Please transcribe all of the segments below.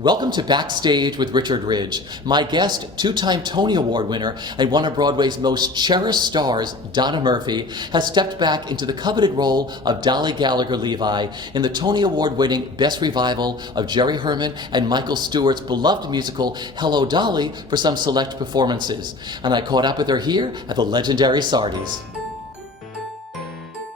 Welcome to Backstage with Richard Ridge. My guest, two-time Tony Award winner and one of Broadway's most cherished stars, Donna Murphy, has stepped back into the coveted role of Dolly Levi in the Tony Award-winning Best Revival of Jerry Herman and Michael Stewart's beloved musical Hello, Dolly for some select performances. And I caught up with her here at the legendary Sardi's.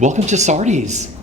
Welcome to Sardi's.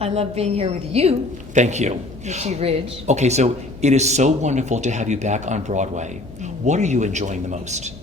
I love being here with you. Thank you. Richie Ridge. Okay, so it is so wonderful to have you back on Broadway. What are you enjoying the most?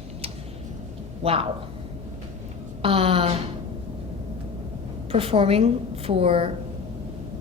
Wow. Performing for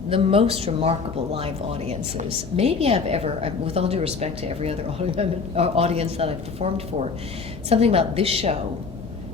the most remarkable live audiences maybe I've ever, with all due respect to every other audience that I've performed for. Something about this show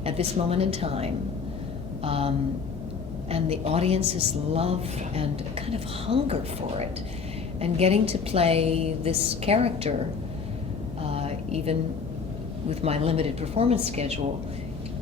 at this moment in time, and the audience's love and kind of hunger for it, and getting to play this character, even with my limited performance schedule,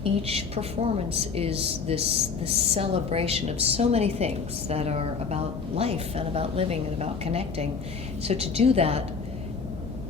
each performance is this celebration of so many things that are about life and about living and about connecting. So to do that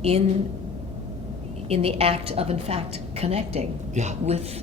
in the act of, in fact, connecting with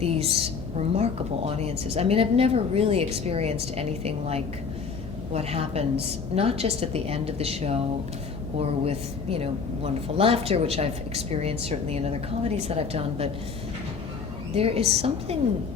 these remarkable audiences. I mean, I've never really experienced anything like what happens, not just at the end of the show or with, wonderful laughter, which I've experienced certainly in other comedies that I've done, but there is something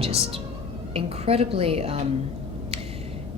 just incredibly,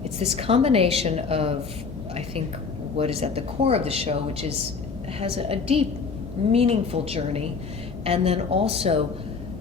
it's this combination of, I think, what is at the core of the show, which has a deep, meaningful journey, and then also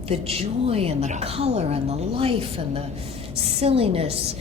the joy and the color and the life and the silliness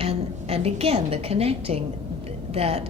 and again the connecting that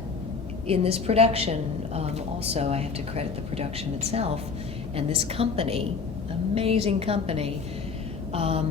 in this production. Also, I have to credit the production itself and this company, amazing company. I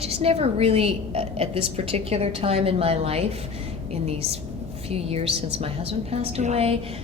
just never really, at this particular time in my life, in these few years since my husband passed away,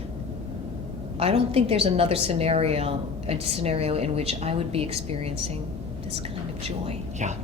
I don't think there's another scenario in which I would be experiencing this kind of joy. Yeah.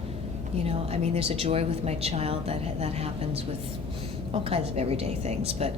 I mean, there's a joy with my child that happens with all kinds of everyday things, but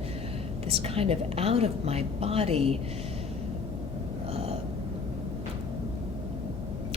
this kind of out of my body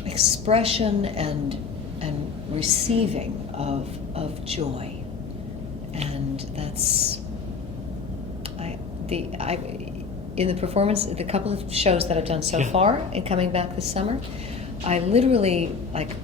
expression and receiving of joy, and that's in the performance, the couple of shows that I've done so far and coming back this summer, I literally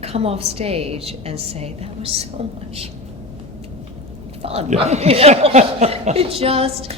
come off stage and say, that was so much fun. It just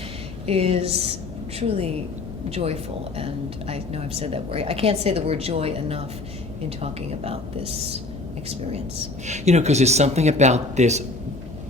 is truly joyful, and I know I've said that word. I can't say the word joy enough in talking about this experience. Because there's something about this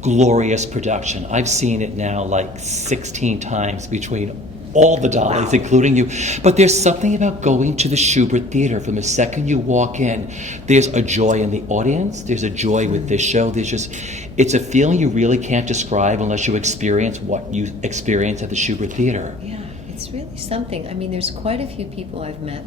glorious production. I've seen it now 16 times between all the Dollys, including you. But there's something about going to the Schubert Theater. From the second you walk in, there's a joy in the audience. There's a joy with this show. It's a feeling you really can't describe unless you experience what you experience at the Schubert Theater. Yeah, it's really something. I mean, there's quite a few people I've met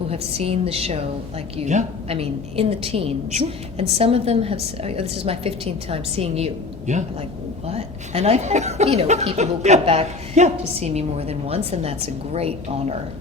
who have seen the show like you. Yeah. I mean, in the teens. Sure. And some of them have, this is my 15th time seeing you. Yeah. I'm like, what? And I've had, people who come back to see me more than once, and that's a great honor.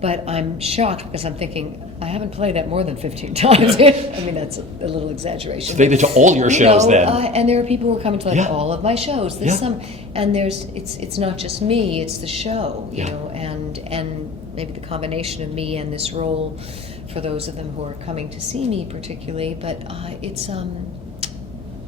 But I'm shocked because I'm thinking, I haven't played that more than 15 times. I mean, that's a little exaggeration. Say that to all your shows then. And there are people who are coming to all of my shows this summer. And it's not just me, it's the show, and maybe the combination of me and this role for those of them who are coming to see me particularly. But it's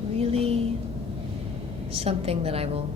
really something that I will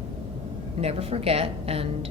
never forget, and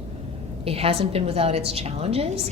it hasn't been without its challenges,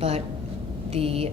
but the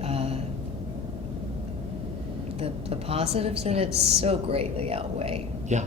positives in it so greatly outweigh. Yeah.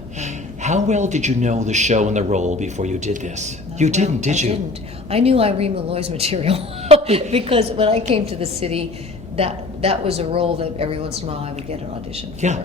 How well did you know the show and the role before you did this? You didn't, did you? I didn't. I knew Irene Malloy's material because when I came to the city, that was a role that every once in a while I would get an audition for.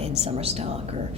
In summer stock, or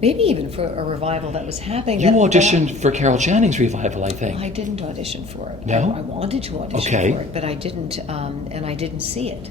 maybe even for a revival that was happening. You auditioned for Carol Channing's revival, I think. I didn't audition for it. No? I wanted to audition for it, but I didn't, and I didn't see it.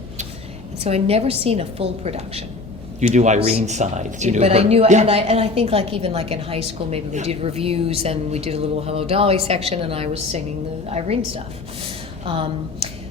And so I never seen a full production. You knew Irene's sides. You knew but her. I knew, Yeah. and I think like even like in high school, maybe we did reviews and we did a little Hello Dolly section, and I was singing the Irene stuff.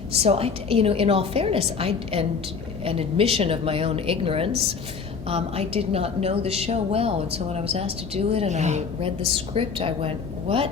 So in all fairness, and an admission of my own ignorance, I did not know the show well, and so when I was asked to do it and I read the script, I went, "What?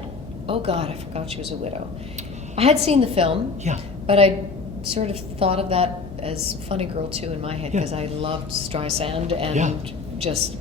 Oh God, I forgot she was a widow." I had seen the film, but I sort of thought of that as Funny Girl too in my head, because I loved Streisand and just,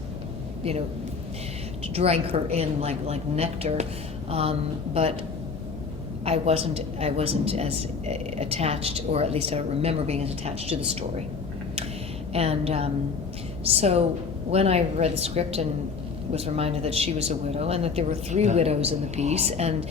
drank her in like nectar. But I wasn't as attached, or at least I don't remember being as attached to the story. And so when I read the script and was reminded that she was a widow and that there were 3 widows in the piece, and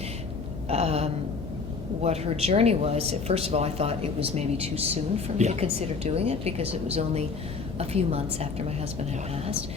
what her journey was, first of all, I thought it was maybe too soon for me to consider doing it, because it was only a few months after my husband had passed.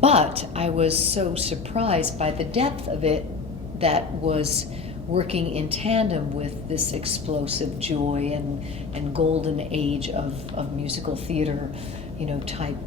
But I was so surprised by the depth of it that was working in tandem with this explosive joy and golden age of musical theater, type,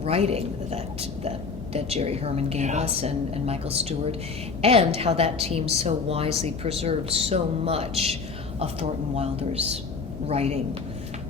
writing that Jerry Herman gave us and Michael Stewart, and how that team so wisely preserved so much of Thornton Wilder's writing.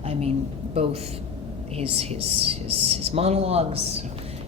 I mean, both his monologues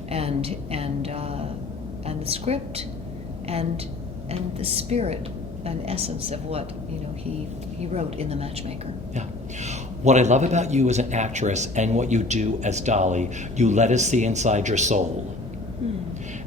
and the script and the spirit and essence of what he wrote in The Matchmaker. Yeah. What I love about you as an actress and what you do as Dolly, you let us see inside your soul.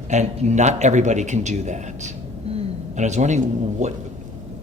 And not everybody can do that. And I was wondering what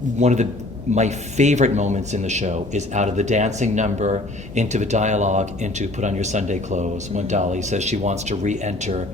one of my favorite moments in the show is out of the dancing number into the dialogue into Put On Your Sunday Clothes, when Dolly says she wants to re-enter.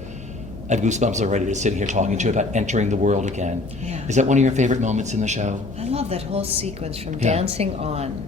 I have goosebumps already to sit here talking to you about entering the world again. Yeah. Is that one of your favorite moments in the show? I love that whole sequence from dancing on,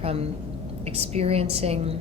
from experiencing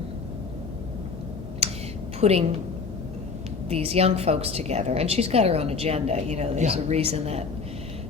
putting these young folks together, and she's got her own agenda. There's a reason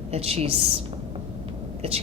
that she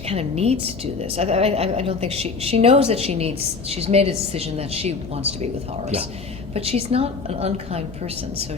kind of needs to do this. I don't think she knows that she's made a decision that she wants to be with Horace, but she's not an unkind person. So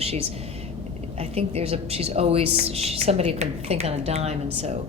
I think she's always somebody who can think on a dime, and so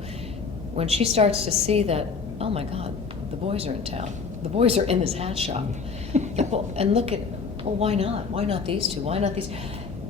when she starts to see that, oh my God, the boys are in town, the boys are in this hat shop, and look at, well, why not? Why not these two? Why not these?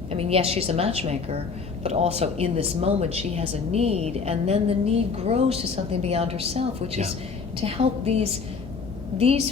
I mean, yes, she's a matchmaker, but also in this moment she has a need, and then the need grows to something beyond herself, which is to help these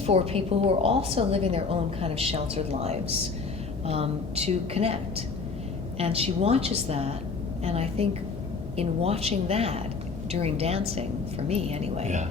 4 people who are also living their own kind of sheltered lives, to connect. And she watches that, and I think in watching that during dancing, for me anyway,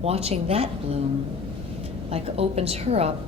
watching that bloom like opens her up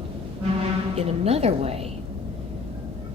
in another way,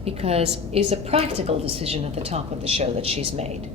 because it's a practical decision at the top of the show that she's made.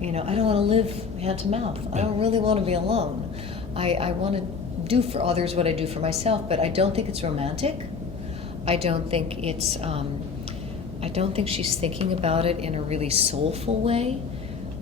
I don't want to live hand to mouth. I don't really want to be alone. I want to do for others what I do for myself, but I don't think it's romantic. I don't think it's I don't think she's thinking about it in a really soulful way.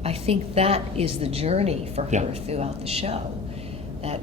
I think that is the journey for her throughout the show, that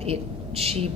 she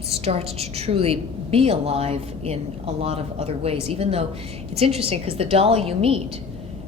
starts to truly be alive in a lot of other ways, even though it's interesting because the Dolly you meet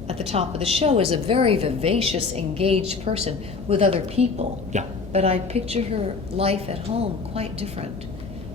at the top of the show is a very vivacious, engaged person with other people. But I picture her life at home quite different.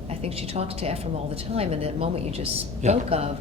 I think she talks to Ephraim all the time, and that moment you just spoke of,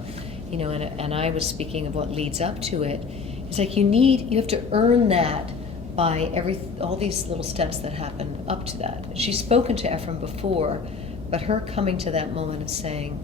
and I was speaking of what leads up to it. It's like you have to earn that by all these little steps that happen up to that. She's spoken to Ephraim before, but her coming to that moment of saying,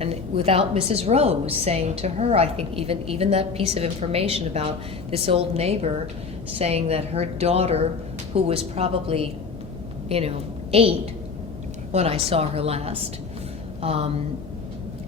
and without Mrs. Rose saying to her, I think even that piece of information about this old neighbor saying that her daughter, who was probably, 8 when I saw her last,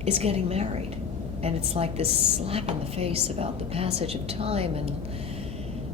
is getting married. And it's like this slap in the face about the passage of time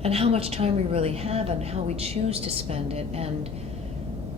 and how much time we really have and how we choose to spend it. And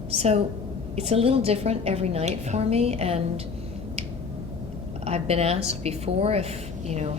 so it's a little different every night for me, and I've been asked before if,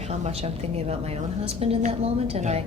how much I'm thinking about my own husband in that moment, and I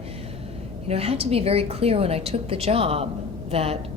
had to be very clear when I took the job that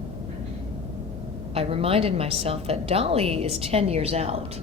I reminded myself that Dolly is 10 years out.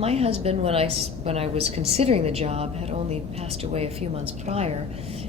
my husband, when I was considering the job, had only passed away a few months prior.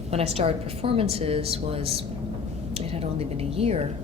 When I started performances, it had only been a year.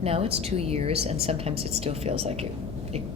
Now it's 2 years, and sometimes it still feels like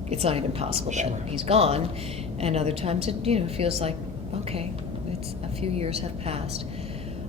it's not even possible that he's gone, and other times it feels like, okay, it's a few years have passed.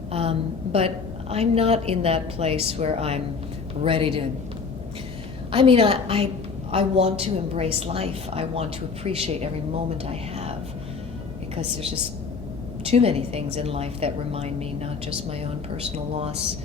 But I'm not in that place where I'm ready to. I mean, I want to embrace life. I want to appreciate every moment I have, because there's just too many things in life that remind me not just my own personal loss,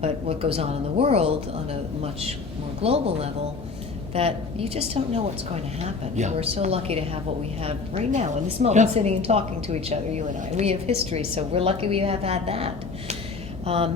but what goes on in the world on a much more global level, that you just don't know what's going to happen. Yeah. We're so lucky to have what we have right now in this moment, sitting and talking to each other, you and I. We have history, so we're lucky we have had that.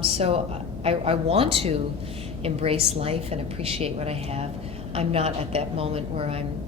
So I want to embrace life and appreciate what I have. I'm not at that moment where I'm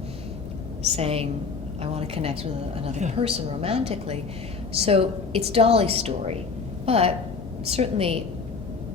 saying I want to connect with another person romantically. So it's Dolly's story, but certainly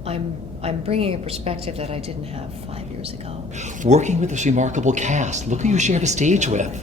I'm bringing a perspective that I didn't have 5 years ago. Working with this remarkable cast, look who you share the stage with.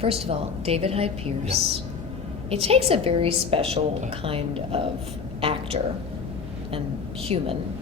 First of all, David Hyde Pierce. Yeah. It takes a very special kind of actor and human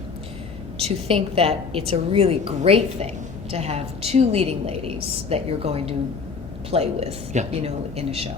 to think that it's a really great thing to have two leading ladies that you're going to play with, in a show.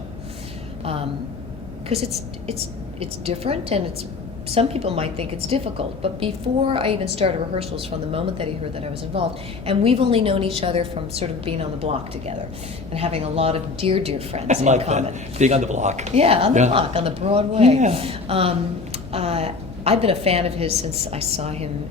Because it's different, and some people might think it's difficult. But before I even started rehearsals, from the moment that he heard that I was involved, and we've only known each other from sort of being on the block together and having a lot of dear friends in common. That. Being on the block. Yeah, on the block, on the Broadway. Yeah. I've been a fan of his since I saw him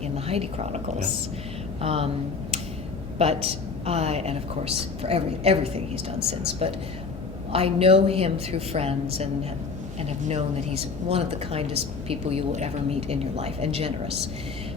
in the Heidi Chronicles. Yeah. And of course, for everything he's done since. But I know him through friends and have known that he's one of the kindest people you will ever meet in your life, and generous.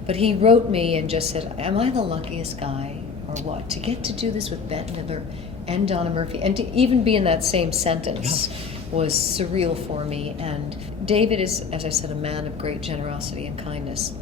But he wrote me and just said, am I the luckiest guy or what? To get to do this with Bette Midler and Donna Murphy, and to even be in that same sentence was surreal for me. And David is, as I said, a man of great generosity and kindness.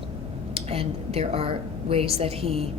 And there are ways that he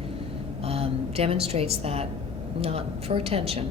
demonstrates that, not for attention.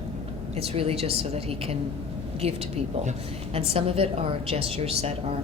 It's really just so that he can give to people. Yeah. And some of it are gestures that are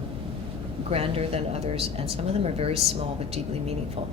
grander than others, and some of them are very small but deeply meaningful.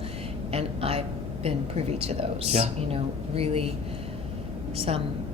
And I've been privy to those. Yeah. Really some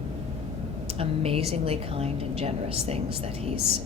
amazingly kind and generous things that he's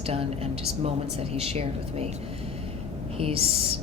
done, and just moments that he's shared with me. He's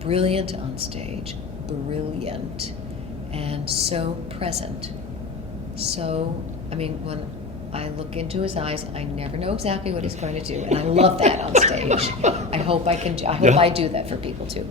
brilliant on stage, brilliant, and so present. So, when I look into his eyes, I never know exactly what he's going to do, and I love that on stage. I hope I do that for people too.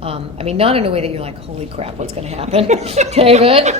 Not in a way that you're like, holy crap, what's going to happen? David!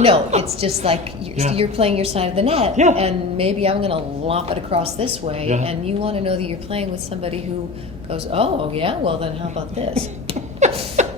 No, it's just like you're playing your side of the net, and maybe I'm going to lop it across this way, and you want to know that you're playing with somebody who goes, oh, yeah, well then how about this?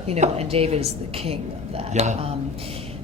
And David is the king of that. Yeah.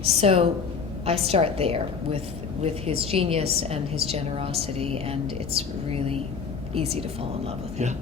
So I start there with his genius and his generosity, and it's really easy to fall in love with him.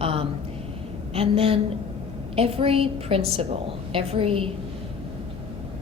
Yeah. And then every principal,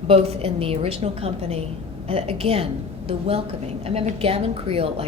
both in the original company, again, the welcoming. I remember Gavin Creel,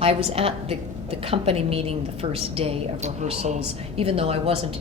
I was at the company meeting the first day of rehearsals, even though I wasn't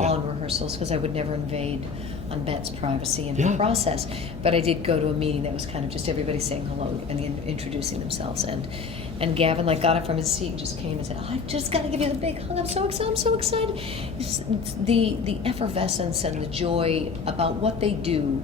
on rehearsals, because I would never invade on Bette's privacy and her process. But I did go to a meeting that was kind of just everybody saying hello and introducing themselves. And Gavin got up from his seat and just came and said, I've just got to give you the big hug. I'm so excited. It's the effervescence and the joy about what they do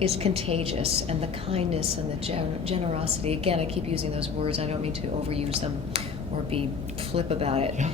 is contagious, and the kindness and the generosity. Again, I keep using those words. I don't mean to overuse them or be flip about it. Yeah.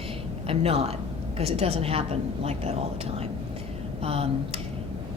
I'm not, because it doesn't happen like that all the time.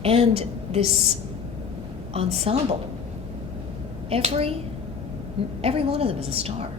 And this ensemble, every one of them is a star.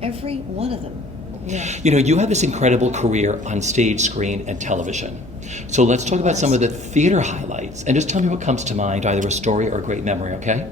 Every one of them. Yeah. You have this incredible career on stage, screen, and television. So let's talk about some of the theater highlights, and just tell me what comes to mind, either a story or a great memory, okay?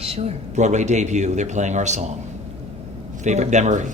Sure. Broadway debut, they're playing our song. Favorite memory?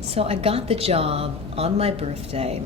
So I got the job on my birthday,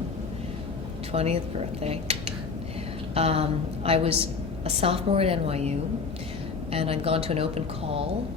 20th birthday. I was a sophomore at NYU, and I'd gone to an open call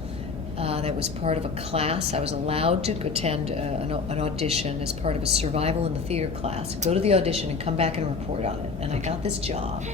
that was part of a class. I was allowed to attend an audition as part of a survival in the theater class, go to the audition and come back and report on it. And I got this job.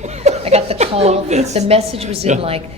I got the call. The message was in like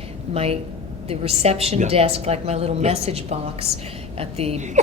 the reception desk, like my little message box at the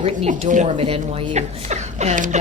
Brittany dorm at NYU. And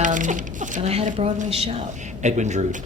I had a Broadway show. Edwin Drood.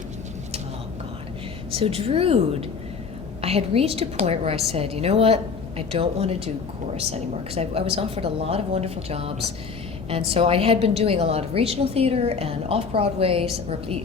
Oh God. So Drood, I had reached a point where I said, you know what? I don't want to do chorus anymore, because I was offered a lot of wonderful jobs. And so I had been doing a lot of regional theater and off-Broadway,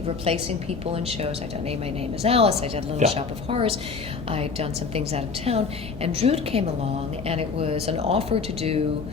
replacing people in shows. I'd done My Name is Alice, I did Little Shop of Horrors, I'd done some things out of town. And Drood came along, and it was an offer to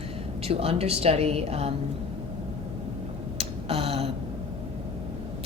understudy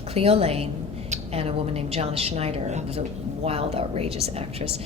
Cleo Lane and a woman named Jonna Schneider, who was a wild, outrageous actress,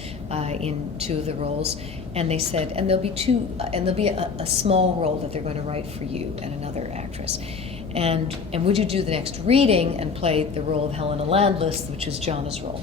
in two of the roles. And they said, and there'll be a small role that they're going to write for you and another actress. And would you do the next reading and play the role of Helena Landless, which is Jonna's role?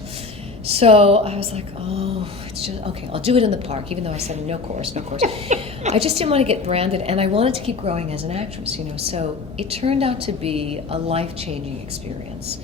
So I was like, oh, it's just, okay, I'll do it in the park, even though I said no course. I just didn't want to get branded, and I wanted to keep growing as an actress, So it turned out to be a life-changing experience.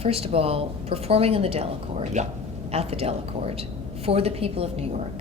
First of all, performing in the Delacorte, at the Delacorte, for the people of New York,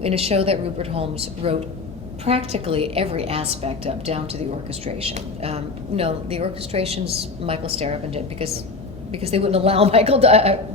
in a show that Rupert Holmes wrote practically every aspect of, down to the orchestration. No, the orchestrations Michael Starobin did because they wouldn't allow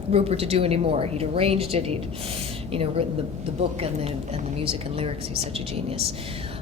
Rupert to do any more. He'd arranged it. He'd, written the book and the music and lyrics. He's such a genius.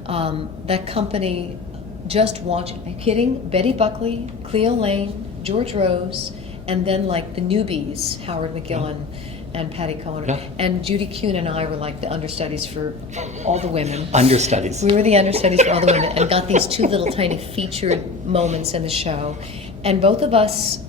That company, just watch. Are you kidding? Betty Buckley, Cleo Lane, George Rose, and then like the newbies, Howard McGillan and Patty Cohen. And Judy Kuhn and I were like the understudies for all the women. Understudies. We were the understudies for all the women, and got these two little tiny featured moments in the show. And both of us,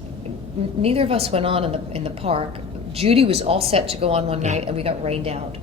neither of us went on in the park. Judy was all set to go on one night, and we got rained out.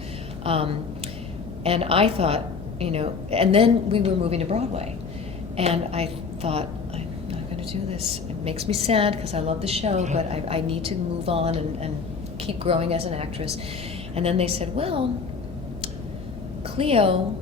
And I thought, and then we were moving to Broadway. And I thought, I'm not going to do this. It makes me sad because I love the show, but I need to move on and keep growing as an actress. And then they said, well, Cleo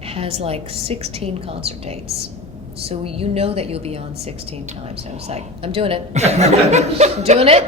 has like 16 concert dates. So you know that you'll be on 16 times. And I was like, I'm doing it. I'm doing it.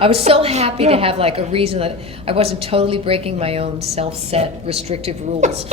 I was so happy to have like a reason that I wasn't totally breaking my own self-set restrictive rules.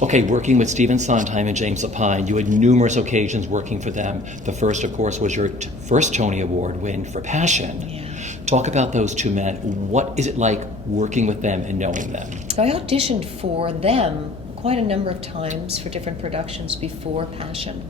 Okay, working with Stephen Sondheim and James Lapine, you had numerous occasions working for them. The first, of course, was your first Tony Award win for Passion. Yeah. Talk about those two men. What is it like working with them and knowing them? So I auditioned for them quite a number of times for different productions before Passion.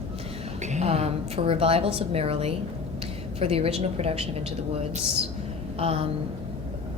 Okay. For revivals of Merrily, for the original production of Into the Woods. I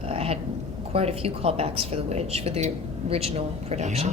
had quite a few callbacks for The Witch, for the original production.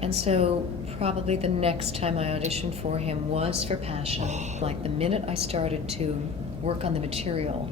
And so probably the next time I auditioned for him was for Passion. Like the minute I started to work on the material,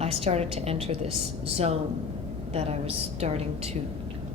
I started to enter this zone that I was starting to,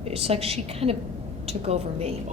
it's like she kind of took over me.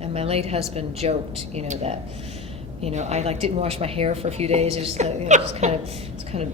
And my late husband joked, that, I like didn't wash my hair for a few days. It's just kind of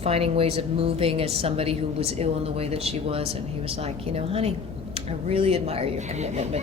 finding ways of moving as somebody who was ill in the way that she was. And he was like, honey, I really admire your commitment, but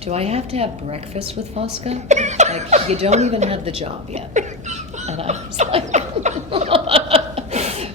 do I have to have breakfast with Fosca? Like, you don't even have the job yet. And I was like,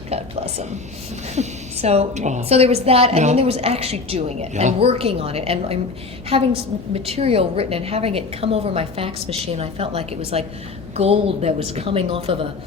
God bless him. So there was that, and then there was actually doing it and working on it, and I'm having material written and having it come over my fax machine. I felt like it was like gold that was coming off of a,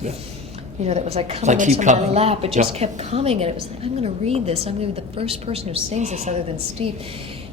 that was like coming into my lap. It just kept coming, and it was like, I'm going to read this. I'm going to be the first person who sings this other than Steve.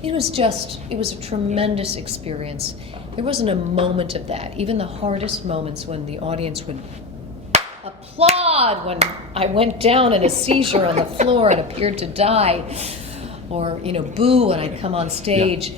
It was a tremendous experience. There wasn't a moment of that. Even the hardest moments when the audience would applaud when I went down in a seizure on the floor and appeared to die, or boo when I'd come on stage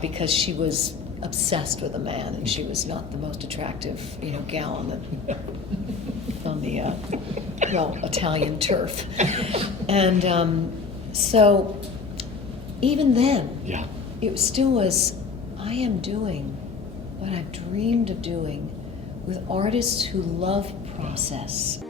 because she was obsessed with a man and she was not the most attractive gal on the Italian turf. And so even then it still was, I am doing what I've dreamed of doing with artists who love process.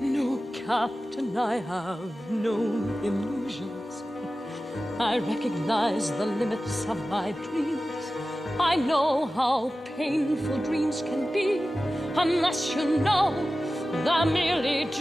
No. captain, I have no illusions. I recognize the limits of my dreams. I know how painful dreams can be unless you know they're merely dreams.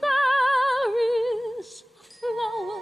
There is a flower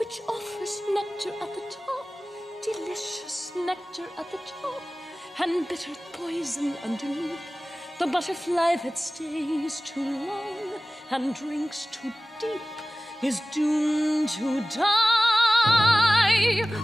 which offers nectar at the top, delicious nectar at the top, and bitter poison underneath. The butterfly that stays too long and drinks too deep is doomed to die.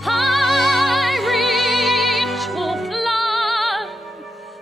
I reach to fly,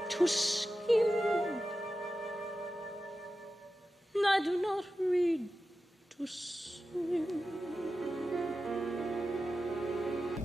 to skim. I do not read to swim.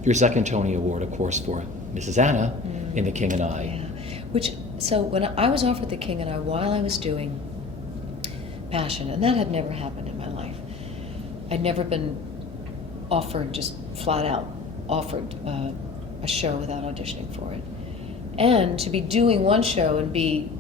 Your second Tony Award, of course, for Mrs. Anna in The King and I. Yeah. So when I was offered The King and I while I was doing Passion, and that had never happened in my life. I'd never been offered, just flat out offered a show without auditioning for it. And to be doing one show and be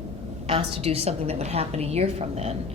asked to do something that would happen a year from then,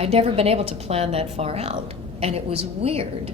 I'd never been able to plan that far out. And it was weird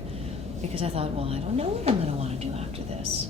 because I thought, well, I don't know what I'm going to want to do after this.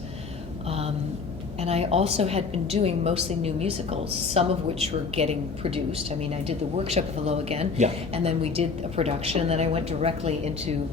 And I also had been doing mostly new musicals, some of which were getting produced. I mean, I did the workshop of Hello Again, and then we did a production, and then I went directly into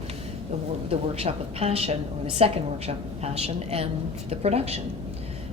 the workshop of Passion, or the second workshop of Passion, and the production.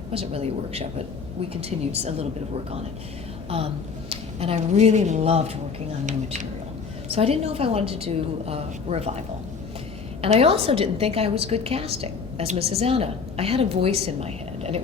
It wasn't really a workshop, but we continued a little bit of work on it. And I really loved working on new material. So I didn't know if I wanted to do a revival. And I also didn't think I was good casting as Mrs. Anna. I had a voice in my head, and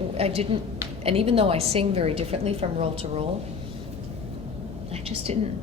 and even though I sing very differently from role to role, I just didn't,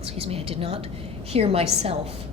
I did not hear myself.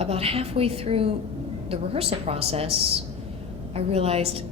About halfway through the rehearsal process, I realized,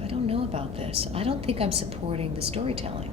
I don't know about this. I don't think I'm supporting the storytelling.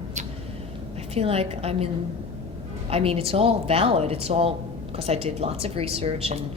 I feel like it's all valid, it's all, because I did lots of research and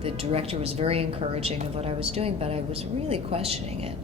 the director was very encouraging of what I was doing, but I was really questioning it.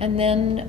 And then,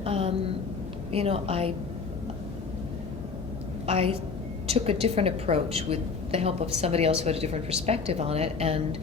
I took a different approach with the help of somebody else who had a different perspective on it and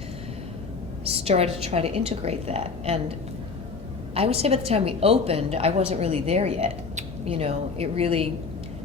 started to try to integrate that. And I would say by the time we opened, I wasn't really there yet.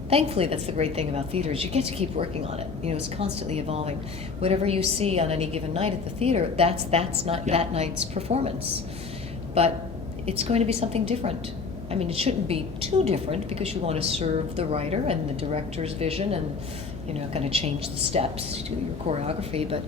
Thankfully, that's the great thing about theater, is you get to keep working on it. It's constantly evolving. Whatever you see on any given night at the theater, that's not that night's performance. But it's going to be something different. It shouldn't be too different because you want to serve the writer and the director's vision, and you're not going to change the steps to your choreography, but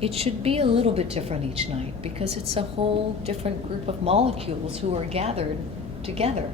it should be a little bit different each night because it's a whole different group of molecules who are gathered together.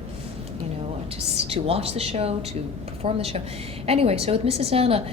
To watch the show, to perform the show. Anyway, so with Mrs. Anna,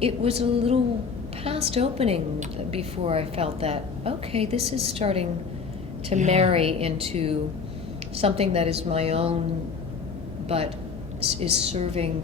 it was a little past opening before I felt that, okay, this is starting to marry into something that is my own, but is serving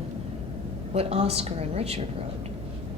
what Oscar and Richard wrote,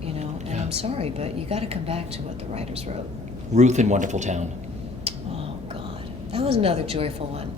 and I'm sorry, but you got to come back to what the writers wrote. Ruth in Wonderful Town. Oh, God. That was another joyful one.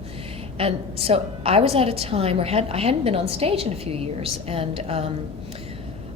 And so I was at a time where I hadn't been on stage in a few years, and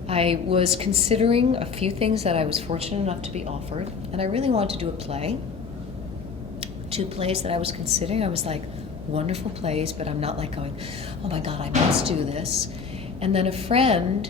I was considering a few things that I was fortunate enough to be offered, and I really wanted to do a play. 2 plays that I was considering. I was like, wonderful plays, but I'm not like going, oh my God, I must do this. And then a friend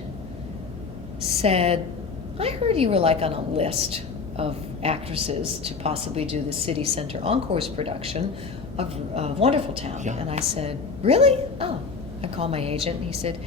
said, I heard you were like on a list of actresses to possibly do the City Center Encore's production of Wonderful Town. And I said, really? Oh. I called my agent and he said,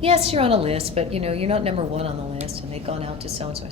yes, you're on a list, but you're not number 1 on the list, and they've gone out to so-and-so. I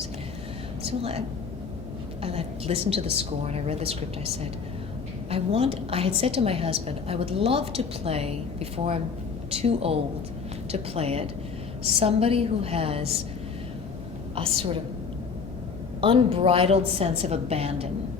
said, I listened to the score and I read the script. I said, I had said to my husband, I would love to play, before I'm too old to play it, somebody who has a sort of unbridled sense of abandon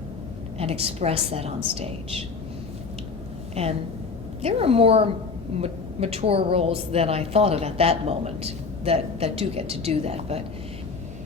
and express that on stage. And there are more mature roles than I thought of at that moment that do get to do that. But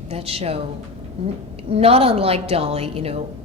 that show, not unlike Dolly,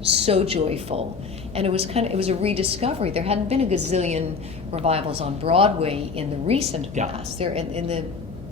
so joyful. And it was a rediscovery. There hadn't been a gazillion revivals on Broadway in the recent past. There in the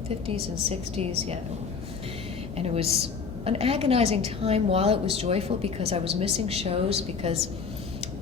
50s and 60s, yeah. And it was an agonizing time while it was joyful because I was missing shows because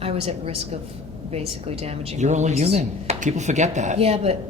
I was at risk of basically damaging You're my only voice. human. People forget that. Yeah, but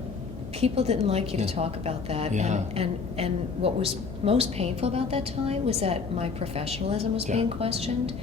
people didn't like you to talk about that. Yeah. And what was most painful about that time was that my professionalism was being questioned.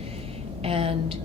And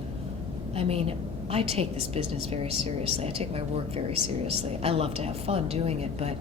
I mean, I take this business very seriously. I take my work very seriously. I love to have fun doing it, but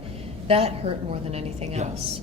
that hurt more than anything else.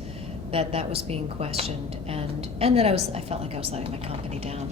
That was being questioned, and that I felt like I was letting my company down.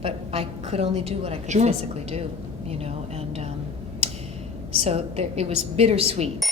But I could only do what I could physically do, you know, and so it was bittersweet.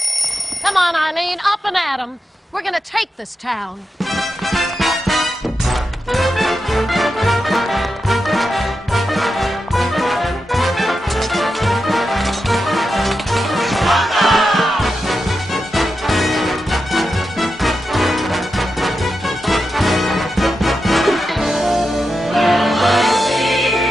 Come on, Eileen, up and at 'em. We're gonna take this town.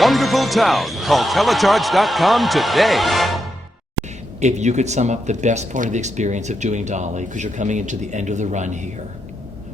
Wonderful town. Call telecharge.com today. If you could sum up the best part of the experience of doing Dolly, because you're coming into the end of the run here,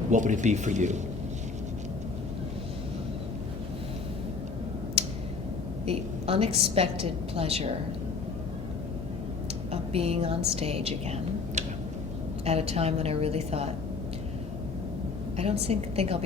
what would it be for you? The unexpected pleasure of being on stage again at a time when I really thought, I don't think I'll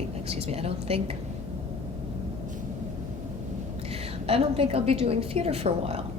be doing theater for a while.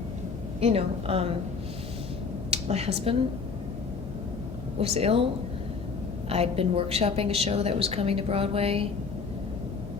You know, my husband was ill. I'd been workshopping a show that was coming to Broadway,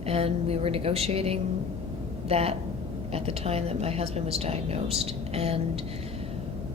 and we were negotiating that at the time that my husband was diagnosed, and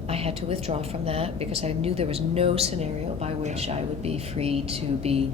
I had to withdraw from that because I knew there was no scenario by which I would be free to be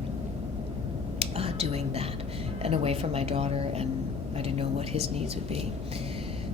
doing that and away from my daughter, and I didn't know what his needs would be.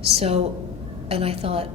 So, and I thought,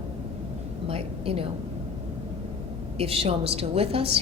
if Sean was still with us,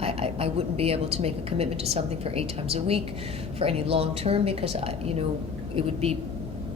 I wouldn't be able to make a commitment to something for 8 times a week for any long term because, it would be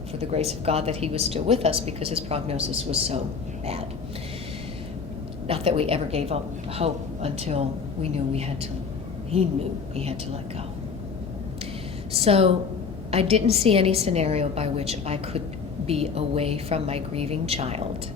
for the grace of God that he was still with us because his prognosis was so bad. Not that we ever gave up hope until he knew he had to let go. So I didn't see any scenario by which I could be away from my grieving child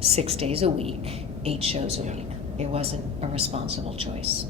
6 days a week, 8 shows a week. It wasn't a responsible choice.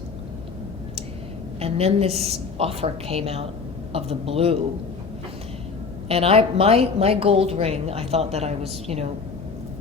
And then this offer came out of the blue. And my gold ring, I thought that I was,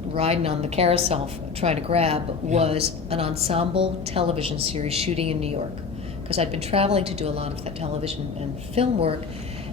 riding on the carousel trying to grab, was an ensemble television series shooting in New York. Because I'd been traveling to do a lot of that television and film work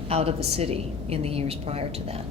out of the city in the years prior to that.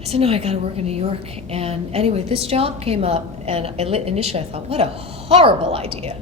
I said, no, I gotta work in New York. And anyway, this job came up, and initially I thought, what a horrible idea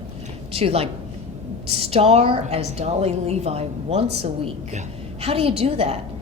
to star as Dolly Levi once a week. Yeah. How do you do that?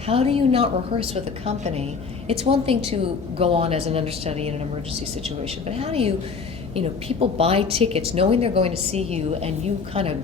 How do you not rehearse with a company? It's one thing to go on as an understudy in an emergency situation, but how do you, people buy tickets knowing they're going to see you, and you kind of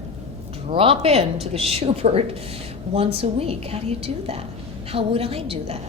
drop into the Schubert once a week. How do you do that? How would I do that?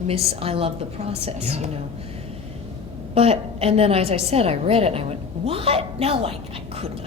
Miss, I love the process, But, and then as I said, I read it and I went, what? No, I couldn't.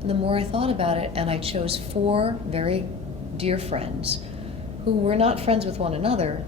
And the more I thought about it, and I chose 4 very dear friends who were not friends with one another,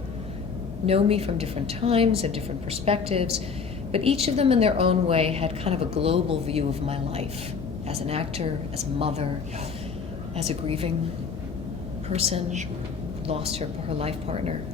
know me from different times and different perspectives, but each of them in their own way had kind of a global view of my life as an actor, as a mother, as a grieving person, lost her life partner,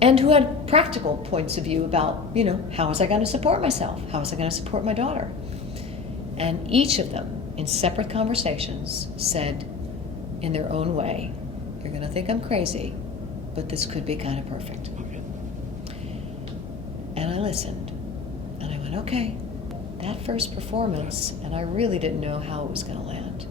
and who had practical points of view about, how was I going to support myself? How was I going to support my daughter? And each of them, in separate conversations, said in their own way, you're going to think I'm crazy, but this could be kind of perfect. Okay. And I listened, and I went, okay. That first performance, and I really didn't know how it was going to land.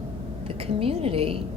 The community,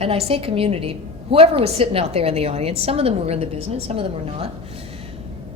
and I say community, whoever was sitting out there in the audience, some of them were in the business, some of them were not.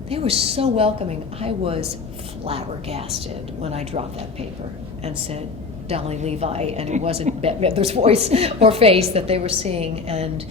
They were so welcoming. I was flabbergasted when I dropped that paper and said, Dolly Levi, and it wasn't Bette Midler's voice or face that they were seeing, and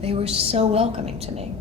they were so welcoming to me.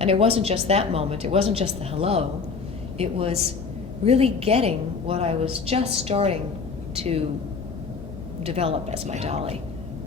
And it wasn't just that moment, it wasn't just the hello, it was really getting what I was just starting to develop as my Dolly.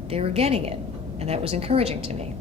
They were getting it, and that was encouraging to me.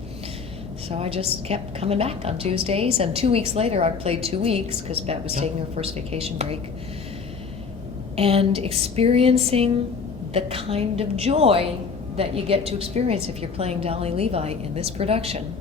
So I just kept coming back on Tuesdays, and 2 weeks later I played 2 weeks because Bette was taking her first vacation break, and experiencing the kind of joy that you get to experience if you're playing Dolly Levi in this production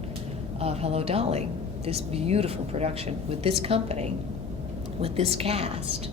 of Hello, Dolly, this beautiful production with this company, with this cast,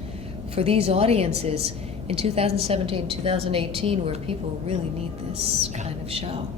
for these audiences in 2017, 2018, where people really need this kind of show.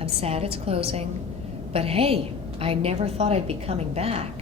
I'm sad it's closing, but hey, I never thought I'd be coming back.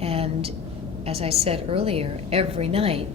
And as I said earlier, every night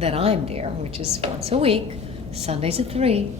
that I'm there, which is once a week, Sundays at 3,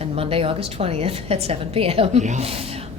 and Monday, August 20th at 7 p.m.,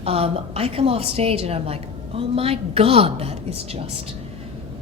I come off stage and I'm like, oh my God, that is just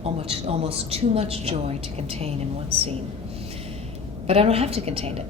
almost too much joy to contain in one scene. But I don't have to contain it.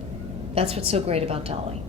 That's what's so great about Dolly.